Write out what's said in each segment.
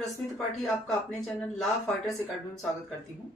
रश्मि त्रिपाठी आपका अपने channel law fighters academy में स्वागत करती हूँ।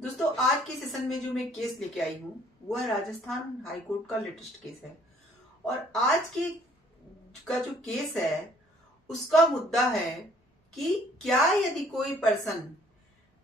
दोस्तों, आज के सेशन में जो मैं केस लेके आई हूँ वह राजस्थान हाईकोर्ट का लेटेस्ट केस है। और आज के का जो केस है उसका मुद्दा है कि क्या यदि कोई पर्सन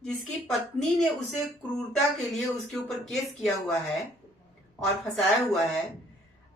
जिसकी पत्नी ने उसे क्रूरता के लिए उसके ऊपर केस किया हुआ है और फंसाया हुआ है,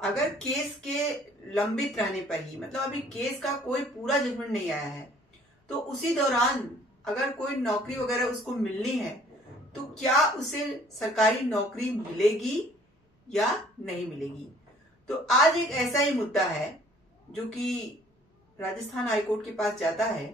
अगर केस के लंबित रहने पर ही, मतलब अभी केस का कोई पूरा जजमेंट नहीं आया है, तो उसी दौरान अगर कोई नौकरी वगैरह उसको मिलनी है तो क्या उसे सरकारी नौकरी मिलेगी या नहीं मिलेगी। तो आज एक ऐसा ही मुद्दा है जो कि राजस्थान हाईकोर्ट के पास जाता है।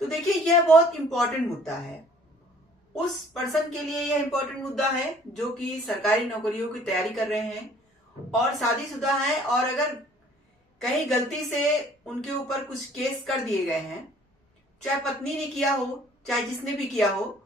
तो देखिए, यह बहुत इंपॉर्टेंट मुद्दा है। उस पर्सन के लिए यह इंपॉर्टेंट मुद्दा है जो कि सरकारी नौकरियों की तैयारी कर रहे हैं और शादीशुदा हैं, और अगर कहीं गलती से उनके ऊपर कुछ केस कर दिए गए हैं, चाहे पत्नी ने किया हो चाहे जिसने भी किया हो,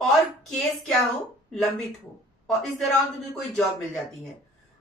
और केस क्या हो, लंबित हो, और इस दौरान उन्हें कोई जॉब मिल जाती है,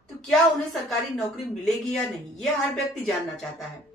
तो क्या उन्हें सरकारी नौकरी मिलेगी या नहीं, यह हर व्यक्ति जानना चाहता है।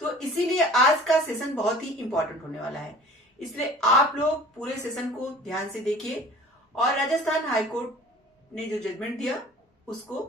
तो इसीलिए आज का सेशन बहुत ही इंपॉर्टेंट होने वाला है। इसलिए आप लोग पूरे सेशन को ध्यान से देखिए और राजस्थान हाईकोर्ट ने जो जजमेंट दिया उसको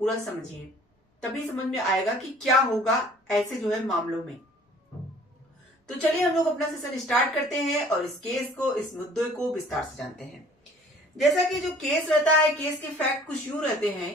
पूरा समझिए, तभी समझ में आएगा कि क्या होगा ऐसे जो है मामलों में। तो चलिए हम लोग अपना सेशन स्टार्ट करते हैं और इस केस को, इस मुद्दे को विस्तार से जानते हैं। जैसा कि जो केस रहता है, केस के फैक्ट कुछ यूं रहते हैं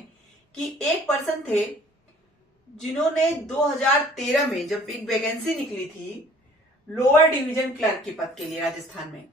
कि एक पर्सन थे जिन्होंने 2013 में जब एक वैकेंसी निकली थी लोअर डिवीजन क्लर्क के पद के लिए राजस्थान में,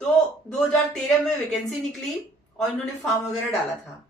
तो 2013 में वैकेंसी निकली और इन्होंने फॉर्म वगैरह डाला था,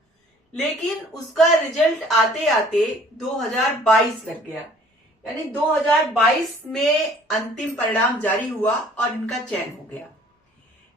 लेकिन उसका रिजल्ट आते आते 2022 लग गया। यानी 2022 में अंतिम परिणाम जारी हुआ और इनका चयन हो गया।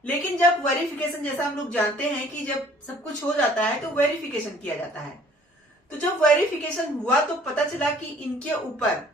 लेकिन जब वेरिफिकेशन, जैसा हम लोग जानते हैं कि जब सब कुछ हो जाता है तो वेरिफिकेशन किया जाता है, तो जब वेरिफिकेशन हुआ तो पता चला कि इनके ऊपर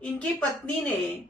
इनकी पत्नी ने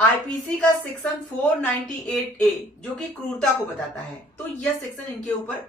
आईपीसी का सेक्शन 498A जो कि क्रूरता को बताता है, तो यह सेक्शन इनके ऊपर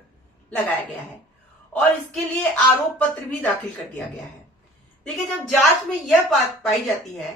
लगाया गया है और इसके लिए आरोप पत्र भी दाखिल कर दिया गया है। देखिए, जब जांच में यह बात पाई जाती है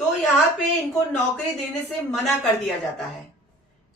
तो यहाँ पे इनको नौकरी देने से मना कर दिया जाता है।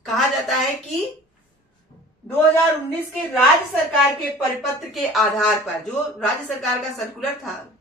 कहा जाता है कि 2019 के राज्य सरकार के परिपत्र के आधार पर, जो राज्य सरकार का सर्कुलर था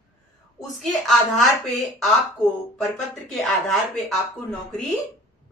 उसके आधार पे आपको, परिपत्र के आधार पे आपको नौकरी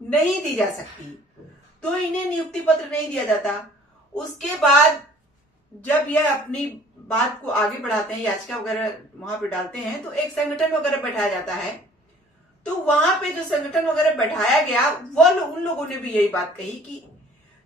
नहीं दी जा सकती, तो इन्हें नियुक्ति पत्र नहीं दिया जाता। उसके बाद जब यह अपनी बात को आगे बढ़ाते हैं, याचिका वगैरह वहां पे डालते हैं, तो एक संगठन वगैरह बैठाया जाता है। तो वहां पे जो संगठन वगैरह बैठाया गया उन लोगों ने भी यही बात कही कि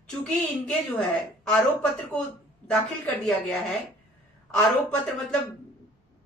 चूंकि इनके जो है आरोप पत्र को दाखिल कर दिया गया है, आरोप पत्र मतलब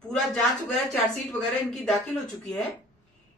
पूरा जांच वगैरह, चार्जशीट वगैरह इनकी दाखिल हो चुकी है,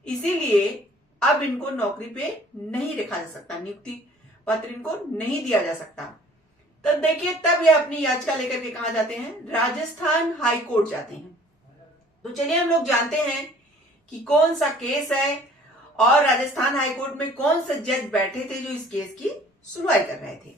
इसीलिए अब इनको नौकरी पे नहीं रखा जा सकता, नियुक्ति पत्र इनको नहीं दिया जा सकता। तब देखिए, तब ये अपनी याचिका लेकर के कहां जाते हैं, राजस्थान हाईकोर्ट जाते हैं। तो चलिए हम लोग जानते हैं कि कौन सा केस है और राजस्थान हाईकोर्ट में कौन से जज बैठे थे जो इस केस की सुनवाई कर रहे थे।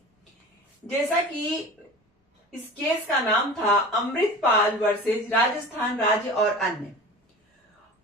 जैसा कि इस केस का नाम था अमृतपाल वर्सेज राजस्थान राज्य और अन्य,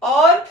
और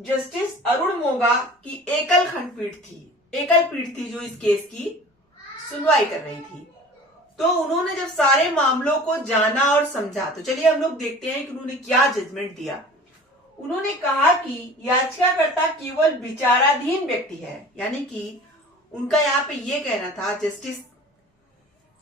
जस्टिस अरुण मोगा की एकल पीठ थी जो इस केस की सुनवाई कर रही थी। तो उन्होंने जब सारे मामलों को जाना और समझा, तो चलिए हम लोग देखते हैं कि उन्होंने क्या जजमेंट दिया। उन्होंने कहा कि याचिकाकर्ता केवल विचाराधीन व्यक्ति है, यानी कि उनका यहाँ पे ये कहना था, जस्टिस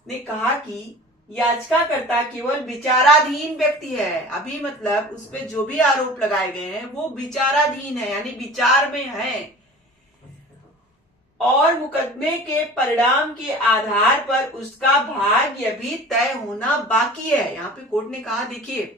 ने कहा कि याचिकाकर्ता केवल विचाराधीन व्यक्ति है। अभी मतलब उस पर जो भी आरोप लगाए गए हैं वो विचाराधीन है, यानी विचार में है, और मुकदमे के परिणाम के आधार पर उसका भाग्य अभी तय होना बाकी है। यहाँ पे कोर्ट ने कहा, देखिए,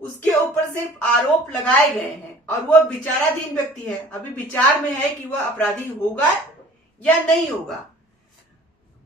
उसके ऊपर सिर्फ आरोप लगाए गए हैं और वह विचाराधीन व्यक्ति है, अभी विचार में है कि वह अपराधी होगा या नहीं होगा।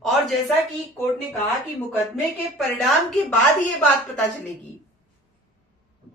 और जैसा कि कोर्ट ने कहा कि मुकदमे के परिणाम के बाद ये बात पता चलेगी,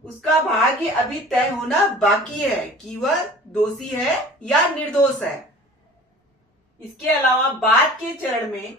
उसका भाग्य अभी तय होना बाकी है कि वह दोषी है या निर्दोष है। इसके अलावा बाद के चरण में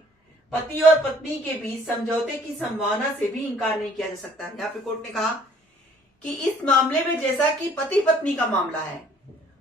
पति और पत्नी के बीच समझौते की संभावना से भी इनकार नहीं किया जा सकता। यहाँ पे कोर्ट ने कहा कि इस मामले में जैसा कि पति पत्नी का मामला है,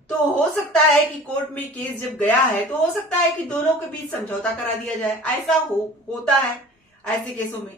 तो हो सकता है कि कोर्ट में केस जब गया है तो हो सकता है कि दोनों के बीच समझौता करा दिया जाए। ऐसा होता है ऐसे केसों में।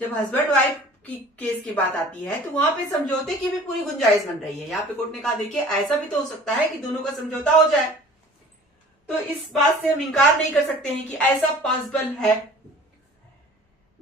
जब हस्बैंड वाइफ की केस की बात आती है तो वहां पे समझौते की भी पूरी गुंजाइश बन रही है। यहाँ पे कोर्ट ने कहा देखिए ऐसा भी तो हो सकता है कि दोनों का समझौता हो जाए। तो इस बात से हम इंकार नहीं कर सकते हैं कि ऐसा पॉसिबल है।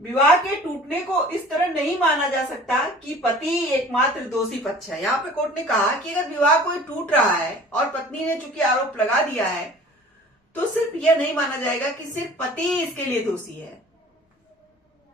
विवाह के टूटने को इस तरह नहीं माना जा सकता कि पति एकमात्र दोषी पक्ष है। यहाँ पे कोर्ट ने कहा कि अगर विवाह कोई टूट रहा है और पत्नी ने चूंकि आरोप लगा दिया है तो सिर्फ यह नहीं माना जाएगा कि सिर्फ पति इसके लिए दोषी है।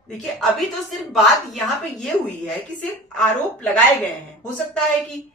देखिए अभी तो सिर्फ बात यहाँ पे ये हुई है कि सिर्फ आरोप लगाए गए हैं। हो सकता है कि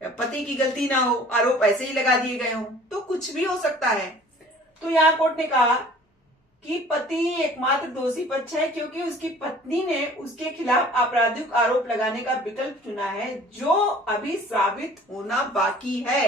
पति की गलती ना हो, आरोप ऐसे ही लगा दिए गए हों, तो कुछ भी हो सकता है। तो यहाँ कोर्ट ने कहा कि पति एकमात्र दोषी पक्ष है क्योंकि उसकी पत्नी ने उसके खिलाफ आपराधिक आरोप लगाने का विकल्प चुना है जो अभी साबित होना बाकी है।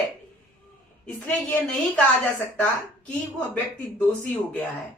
इसलिए यह नहीं कहा जा सकता कि वह व्यक्ति दोषी हो गया है।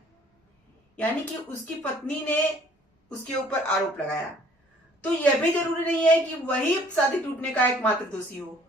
यानी कि उसकी पत्नी ने उसके ऊपर आरोप लगाया तो यह भी जरूरी नहीं है कि वही शादी टूटने का एकमात्र दोषी हो।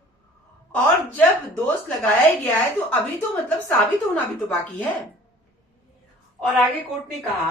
और जब दोष लगाया गया है तो अभी तो मतलब साबित होना भी तो बाकी है। और आगे कोर्ट ने कहा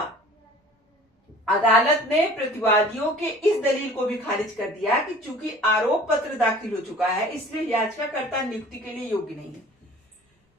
अदालत ने प्रतिवादियों के इस दलील को भी खारिज कर दिया कि चूंकि आरोप पत्र दाखिल हो चुका है इसलिए याचिकाकर्ता नियुक्ति के लिए योग्य नहीं है।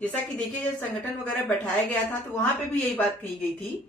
जैसा कि देखिए जब संगठन वगैरह बैठाया गया था तो वहां पे भी यही बात कही गई थी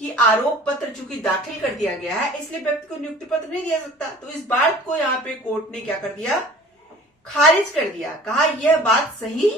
कि आरोप पत्र चूंकि दाखिल कर दिया गया है इसलिए व्यक्ति को नियुक्ति पत्र नहीं दिया सकता। तो इस बात को यहाँ पे कोर्ट ने क्या कर दिया, खारिज कर दिया। कहा यह बात सही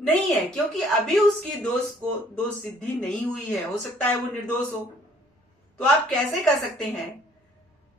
नहीं है क्योंकि अभी उसकी दोष सिद्धि नहीं हुई है। हो सकता है वो निर्दोष हो, तो आप कैसे कह सकते हैं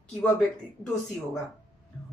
कि वह व्यक्ति दोषी होगा।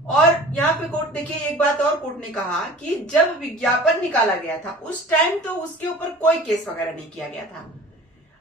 और यहाँ पे कोर्ट देखिए एक बात और कोर्ट ने कहा कि जब विज्ञापन निकाला गया था उस टाइम तो उसके ऊपर कोई केस वगैरह नहीं किया गया था।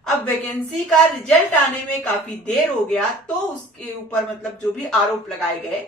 अब वैकेंसी का रिजल्ट आने में काफी देर हो गया तो उसके ऊपर मतलब जो भी आरोप लगाए गए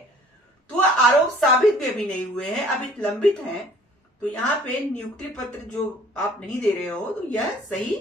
तो आरोप साबित भी अभी नहीं हुए हैं, अभी लंबित हैं। तो यहाँ पे नियुक्ति पत्र जो आप नहीं दे रहे हो तो यह सही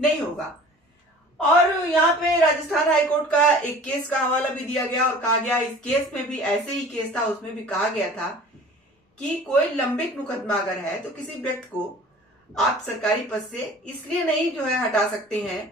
नहीं होगा। और यहाँ पे राजस्थान हाईकोर्ट का एक केस का हवाला भी दिया गया और कहा गया इस केस में भी ऐसे ही केस था, उसमें भी कहा गया था कि कोई लंबित मुकदमा अगर है तो किसी व्यक्ति को आप सरकारी पद से इसलिए नहीं जो है हटा सकते हैं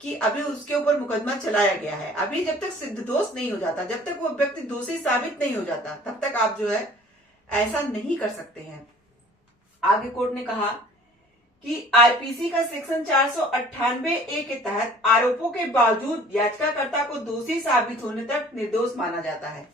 कि अभी उसके ऊपर मुकदमा चलाया गया है। अभी जब तक सिद्ध दोष नहीं हो जाता, जब तक वो व्यक्ति दोषी साबित नहीं हो जाता, तब तक आप जो है ऐसा नहीं कर सकते हैं। आगे कोर्ट ने कहा कि आईपीसी का सेक्शन 498A के तहत आरोपों के बावजूद याचिकाकर्ता को दोषी साबित होने तक निर्दोष माना जाता है।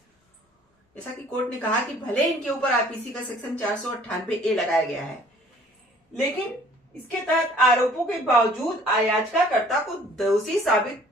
जैसा कि कोर्ट ने कहा कि भले इनके ऊपर आईपीसी का सेक्शन 498A लगाया गया है लेकिन इसके तहत आरोपों के बावजूद याचिकाकर्ता को दोषी साबित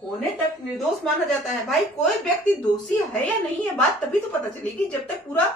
होने तक निर्दोष माना जाता है। भाई कोई व्यक्ति दोषी है या नहीं है बात तभी तो पता चलेगी जब तक पूरा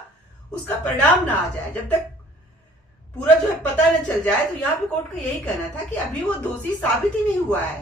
उसका परिणाम ना आ जाए, जब तक पूरा जो है पता न चल जाए। तो यहाँ पे कोर्ट का यही कहना था कि अभी वो दोषी साबित ही नहीं हुआ है,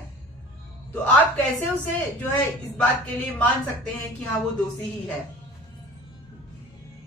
तो आप कैसे उसे जो है इस बात के लिए मान सकते हैं कि हाँ वो दोषी ही है।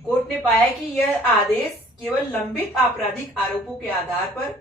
कोर्ट ने पाया कि यह आदेश केवल लंबित आपराधिक आरोपों के आधार पर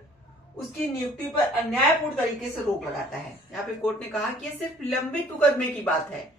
उसकी नियुक्ति पर अन्यायपूर्ण तरीके से रोक लगाता है। यहाँ पे कोर्ट ने कहा कि यह सिर्फ लंबित मुकदमे की बात है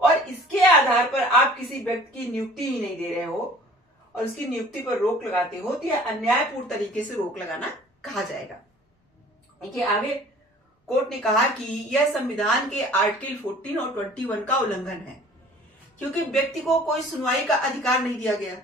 और इसके आधार पर आप किसी व्यक्ति की नियुक्ति ही नहीं दे रहे हो और उसकी नियुक्ति पर रोक लगाते हो तो यह अन्यायपूर्ण तरीके से रोक लगाना कहा जाएगा। देखिए आगे कोर्ट ने कहा कि यह संविधान के आर्टिकल 14 और 21 का उल्लंघन है क्योंकि व्यक्ति को कोई सुनवाई का अधिकार नहीं दिया गया।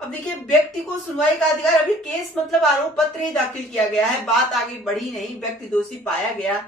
अब देखिए व्यक्ति को सुनवाई का अधिकार, अभी केस मतलब आरोप पत्र ही दाखिल किया गया है, बात आगे बढ़ी नहीं, व्यक्ति दोषी पाया गया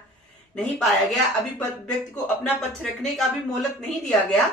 नहीं पाया गया, अभी व्यक्ति को अपना पक्ष रखने का भी मोहलत नहीं दिया गया,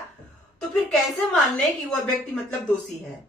तो फिर कैसे मान लें कि वह व्यक्ति मतलब दोषी है।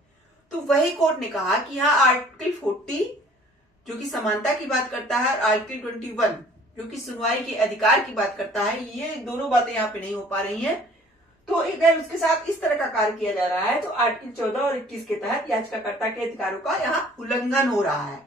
तो वही कोर्ट ने कहा कि यहाँ आर्टिकल 40 जो कि समानता की बात करता है और आर्टिकल 21 जो कि सुनवाई के अधिकार की बात करता है, ये दोनों बातें यहाँ पे नहीं हो पा रही हैं। तो अगर उसके साथ इस तरह का कार्य किया जा रहा है तो आर्टिकल 14 और 21 के तहत याचिकाकर्ता के अधिकारों का यहाँ उल्लंघन हो रहा है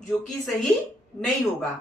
जो कि सही नहीं होगा।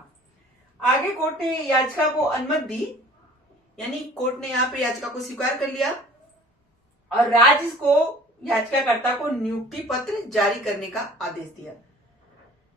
आगे कोर्ट ने याचिका को अनुमति दी, यानी कोर्ट ने यहाँ पे याचिका को स्वीकार कर लिया और राज्य को याचिकाकर्ता को नियुक्ति पत्र जारी करने का आदेश दिया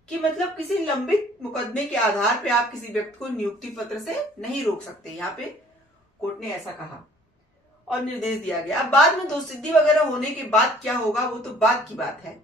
कि मतलब किसी लंबित मुकदमे के आधार पे आप किसी व्यक्ति को नियुक्ति पत्र से नहीं रोक सकते। यहाँ पे कोर्ट ने ऐसा कहा। और निर्देश दिया गया। अब बाद में दोषसिद्धि वगैरह होने के बाद क्या होगा वो तो बाद की बात है।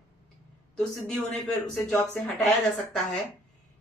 दोषसिद्धि होने पर उसे जॉब से हटाया जा सकता है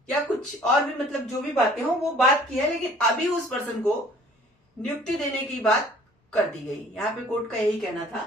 या कुछ और भी, मतलब जो भी बातें हो वो बात की है, लेकिन अभी उस पर्सन को नियुक्ति देने की बात कर दी गई। यहाँ पे कोर्ट का यही कहना था।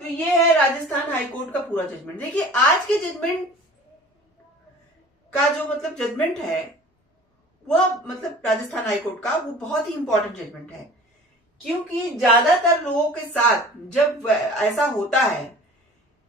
तो ये है राजस्थान हाईकोर्ट का पूरा जजमेंट। देखिए आज के जजमेंट का जो मतलब जजमेंट है वह मतलब राजस्थान हाईकोर्ट का वो बहुत ही इंपॉर्टेंट जजमेंट है, क्योंकि ज्यादातर लोगों के साथ जब ऐसा होता है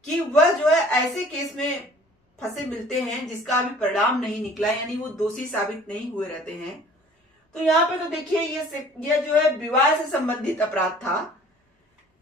कि वह जो है ऐसे केस में फंसे मिलते हैं जिसका अभी परिणाम नहीं निकला, यानी वो दोषी साबित नहीं हुए रहते हैं। तो यहाँ पे तो देखिए ये जो है विवाह से संबंधित अपराध था,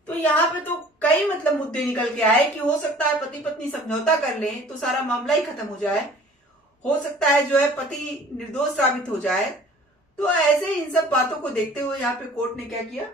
तो यहाँ पे तो कई मतलब मुद्दे निकल के आए कि हो सकता है पति पत्नी समझौता कर लें तो सारा मामला ही खत्म हो जाए, हो सकता है जो है पति निर्दोष साबित हो जाए। तो ऐसे इन सब बातों को देखते हुए यहाँ पे कोर्ट ने क्या किया,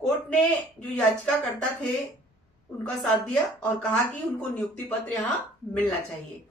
कोर्ट ने जो याचिकाकर्ता थे उनका साथ दिया और कहा कि उनको नियुक्ति पत्र यहाँ मिलना चाहिए,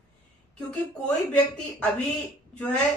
क्योंकि कोई व्यक्ति अभी जो है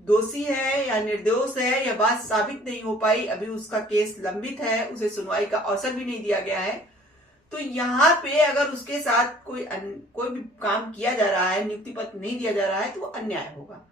दोषी है या निर्दोष है या बात साबित नहीं हो पाई, अभी उसका केस लंबित है, उसे सुनवाई का अवसर भी नहीं दिया गया है। तो यहाँ पे अगर उसके साथ कोई भी काम किया जा रहा है, नियुक्ति पत्र नहीं दिया जा रहा है, तो वो अन्याय होगा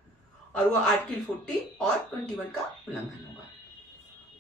और वो आर्टिकल 40 और 21 का उल्लंघन होगा।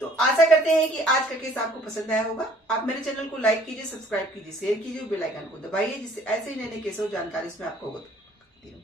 तो आशा करते हैं कि आज का केस आपको पसंद आया होगा। आप मेरे चैनल को लाइक कीजिए, सब्सक्राइब कीजिए, शेयर कीजिए, बेल आइकन को दबाइए, जिससे ऐसे ही नए नए केसों जानकारी इसमें आपको होती रहती है।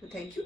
तो थैंक यू।